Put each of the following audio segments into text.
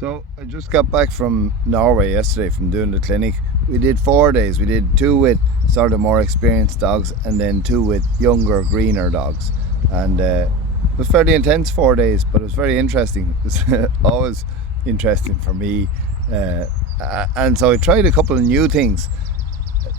So I just got back from Norway yesterday from doing the clinic. We did 4 days. We did 2 with sort of more experienced dogs and then 2 with younger, greener dogs. And it was fairly intense 4 days, but it was very interesting. It was always interesting for me. And so I tried a couple of new things,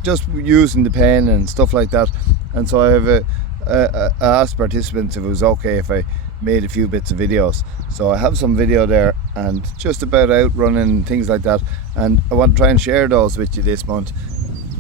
just using the pen and stuff like that. And so I asked participants if it was okay if I made a few bits of videos. So I have some video there and just about outrunning and things like that, and I want to try and share those with you this month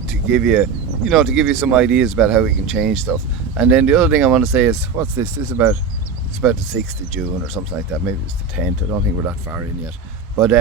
to give you some ideas about how we can change stuff. And then the other thing I want to say is, what's this? It's about the 6th of June or something like that. Maybe it's the 10th. I don't think we're that far in yet. But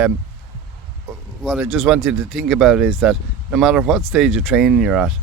what I just want you to think about is that no matter what stage of training you're at,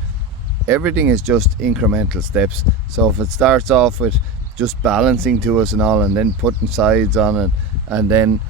everything is just incremental steps. So if it starts off with just balancing to us and all, and then putting sides on and then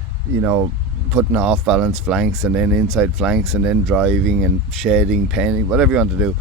putting off balance flanks and then inside flanks and then driving and shedding, penning, whatever you want to do,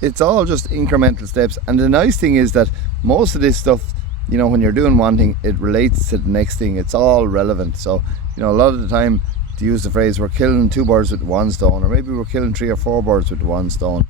it's all just incremental steps. And the nice thing is that most of this stuff, when you're doing one thing, it relates to the next thing. It's all relevant. So a lot of the time, to use the phrase, we're killing 2 birds with 1 stone, or maybe we're killing 3 or 4 birds with 1 stone.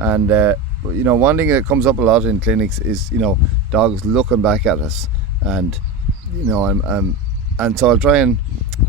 And one thing that comes up a lot in clinics is dogs looking back at us, and and so I'll try and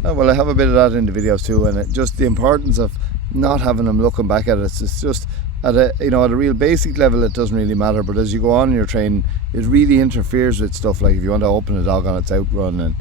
I have a bit of that in the videos too, and just the importance of not having them looking back at us. It's just at a real basic level it doesn't really matter, but as you go on in your training, it really interferes with stuff like if you want to open a dog on its outrun and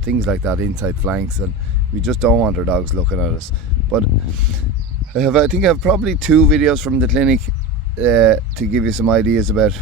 things like that, inside flanks, and we just don't want our dogs looking at us. But I think I have probably 2 videos from the clinic to give you some ideas about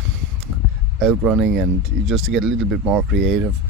outrunning and just to get a little bit more creative.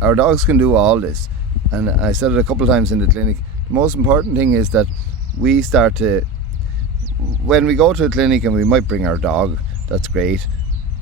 Our dogs can do all this, and I said it a couple of times in the clinic. The most important thing is that we start to, when we go to a clinic and we might bring our dog, that's great.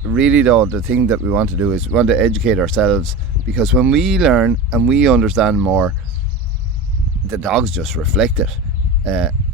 Really though, the thing that we want to do is we want to educate ourselves, because when we learn and we understand more, the dogs just reflect it.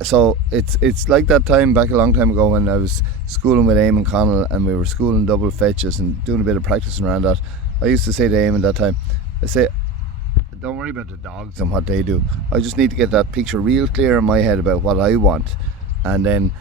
So it's like that time back a long time ago when I was schooling with Eamon Connell and we were schooling double fetches and doing a bit of practicing around that. I used to say to Eamon that time, I say, don't worry about the dogs and what they do. I just need to get that picture real clear in my head about what I want, and then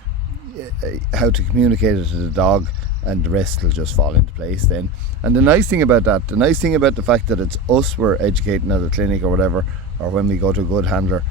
how to communicate it to the dog, and the rest will just fall into place then. And the nice thing about that, the fact that it's us we're educating at a clinic or whatever, or when we go to a good handler,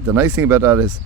the nice thing about that is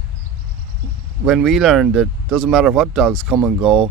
when we learn that doesn't matter what dogs come and go,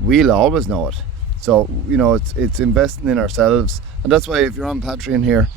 we'll always know it. So it's investing in ourselves, and that's why if you're on Patreon here,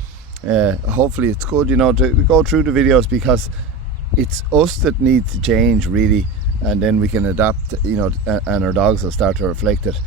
hopefully it's good to go through the videos, because it's us that needs to change really, and then we can adapt, and our dogs will start to reflect it.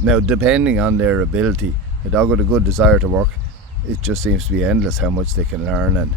Now, depending on their ability, a dog with a good desire to work, it just seems to be endless how much they can learn. And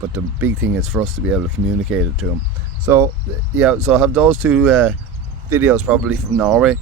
but the big thing is for us to be able to communicate it to them. So I have those 2 videos probably from Norway.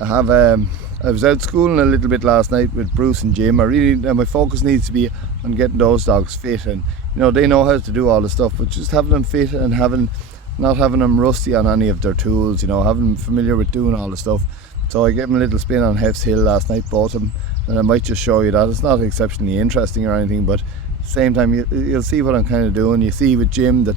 I was out schooling a little bit last night with Bruce and Jim. My focus needs to be on getting those dogs fit, and they know how to do all the stuff, but just having them fit and not having them rusty on any of their tools, having them familiar with doing all the stuff. So I gave them a little spin on Hef's Hill last night, both of them, and I might just show you that. It's not exceptionally interesting or anything, but at the same time you'll see what I'm kind of doing. You see with Jim that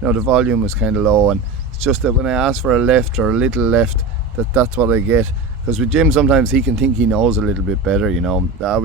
the volume was kind of low, and it's just that when I ask for a left or a little left, that's what I get. Because with Jim, sometimes he can think he knows a little bit better, we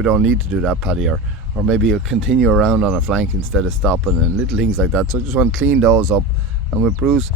don't need to do that, Paddy, or maybe he'll continue around on a flank instead of stopping, and little things like that. So I just want to clean those up. And with Bruce,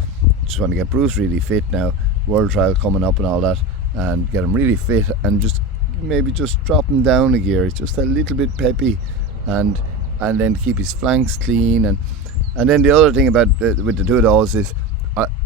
just want to get Bruce really fit now, World Trial coming up and all that, and get him really fit, and just maybe just drop him down a gear, just a little bit peppy, and then keep his flanks clean. And then the other thing about with the 2 of those is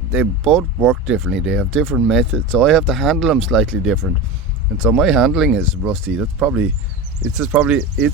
they both work differently. They have different methods, so I have to handle them slightly different, and so my handling is rusty. It's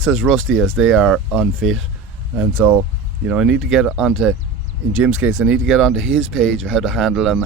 as rusty as they are unfit. And so I need to get onto, in Jim's case, I need to get onto his page of how to handle them,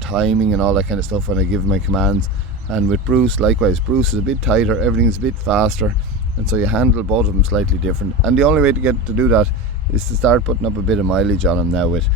timing and all that kind of stuff when I give my commands. And with Bruce, likewise, Bruce is a bit tighter, everything's a bit faster, and so you handle both of them slightly different. And the only way to get to do that is to start putting up a bit of mileage on them now with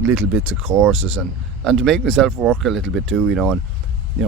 little bits of courses, and to make myself work a little bit too, and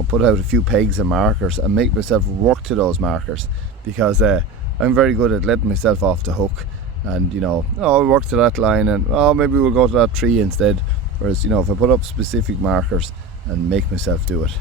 put out a few pegs and markers and make myself work to those markers, because I'm very good at letting myself off the hook and you know, oh, I'll work to that line, and oh, maybe we'll go to that tree instead. Whereas, you know, if I put up specific markers and make myself do it,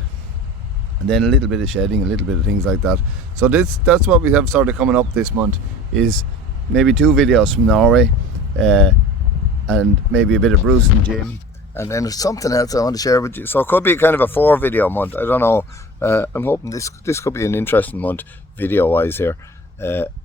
and then a little bit of shedding, a little bit of things like that. So that's what we have sort of coming up this month, is maybe 2 videos from Norway, and maybe a bit of Bruce and Jim, and then there's something else I want to share with you. So it could be kind of a 4 video month, I don't know. I'm hoping this could be an interesting month video wise here.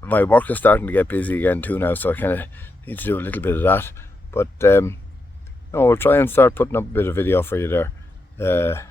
My work is starting to get busy again too now, so I kind of need to do a little bit of that, but no, we'll try and start putting up a bit of video for you there.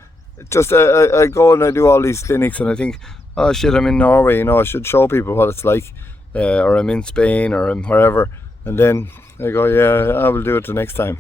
Just I go and I do all these clinics, and I think, oh shit, I'm in Norway, you know, I should show people what it's like, or I'm in Spain, or I'm wherever, and then I go, yeah, I will do it the next time.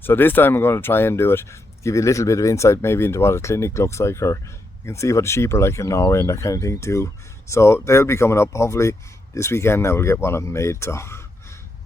So this time I'm going to try and do it, give you a little bit of insight maybe into what a clinic looks like, or you can see what the sheep are like in Norway and that kind of thing too. So they'll be coming up hopefully this weekend. Now we'll get one of them made, so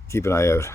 keep an eye out.